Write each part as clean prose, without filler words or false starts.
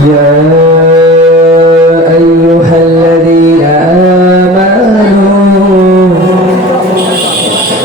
يا أيها الذين آمنوا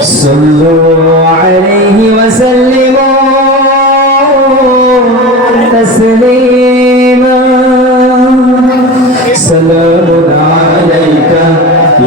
صلوا عليه وسلموا تسليما سلام عليك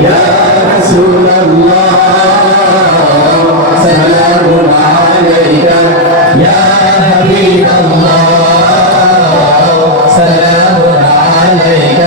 يا رسول الله سلام عليك يا حبيب الله سلام عليك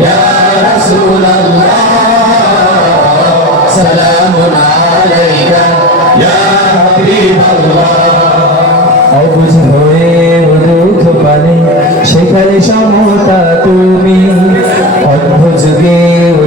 يا رسول الله سلام عليك يا حبيب الله অবুঝ হয়ে উদুথ পানে সেখানে সমতা তুমি অন্ধ যুগে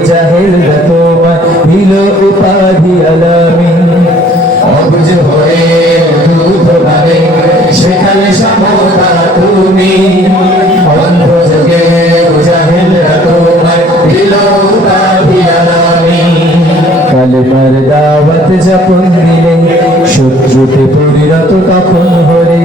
জাহেলরা তোমায় দিল উপাধি আলামী অবুঝ হয়ে উদুথ পানে সেখানে সমতা তুমি অন্ধ যুগে জাহেলরা তোমায় দিল উপাধি আলামী কালেমার দাওয়াত যখন দিলে শত্রুতে পরিণত তখন হলে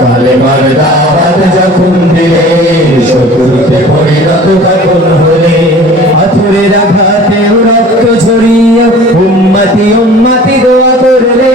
কালেমার দাওয়াত যখন দিলে শত্রুতে পরিণত তখন হলে পাথরের আঘাতে রক্ত ঝরিয়ে উম্মতি উম্মতি দোয়া করলে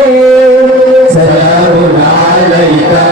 সালামুন আলাইকা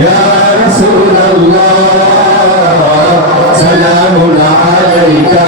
ইয়া রাসূলুল্লাহ সালামুন আলাইকা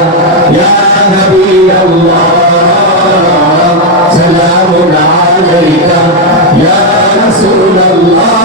ইয়া নবিয়াল্লাহ سلام عليك يا رسول الله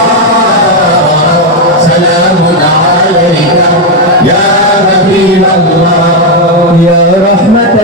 سلام عليك يا حبيب الله يا رحمة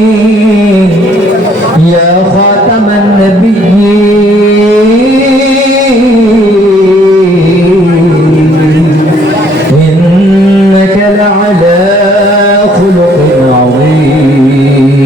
للعالمين يا خاتم النبيين إنك لعلى خلق عظيم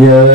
يا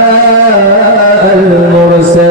أنبياء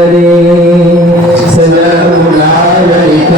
المرسلين سلام عليك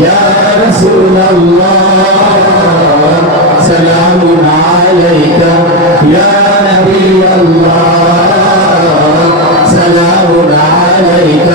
يا رسول الله سلام عليك يا نبي الله سلام عليك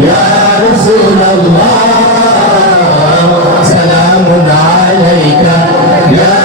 يا رسول الله سلام عليك يا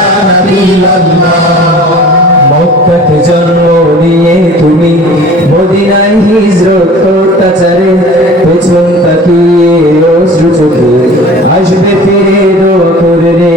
মক্কাতে জন্ম নিয়ে তুমি মদিনায় হিজরত অত্যাচারে পেছন তাকিয়ে অশ্রু চোখে আসবে ফিরে দোয়া করলে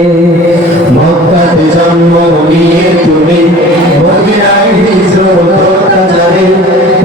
মক্কাতে জন্ম নিয়ে তুমি মদিনায় হিজরত অত্যাচারে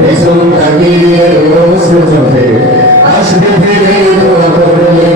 পেছন তাকিয়ে অশ্রু চোখে আসবে ফিরে দোয়া করলে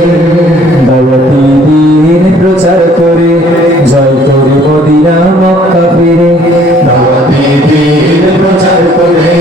দাওয়াতি দ্বীন প্রচার করে জয় করে মদিনা মক্কা ফিরে দাওয়াতি দ্বীন প্রচার করে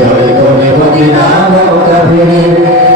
জয় করে মদিনা মক্কা ফিরে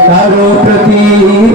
কারো প্রতি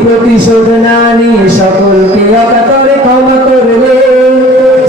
প্রতিশোধ না নিয়ে সকলকে অকাতরে ক্ষমা করলে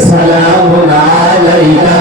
সালামুন আলাইকা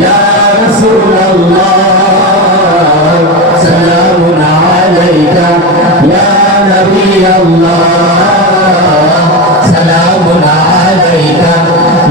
ইয়া রাসূলুল্লাহ সালামুন আলাইকা ইয়া নবিয়াল্লাহ سلام عليك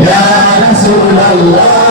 يا رسول الله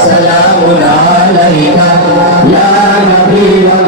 سلام عليك يا نبي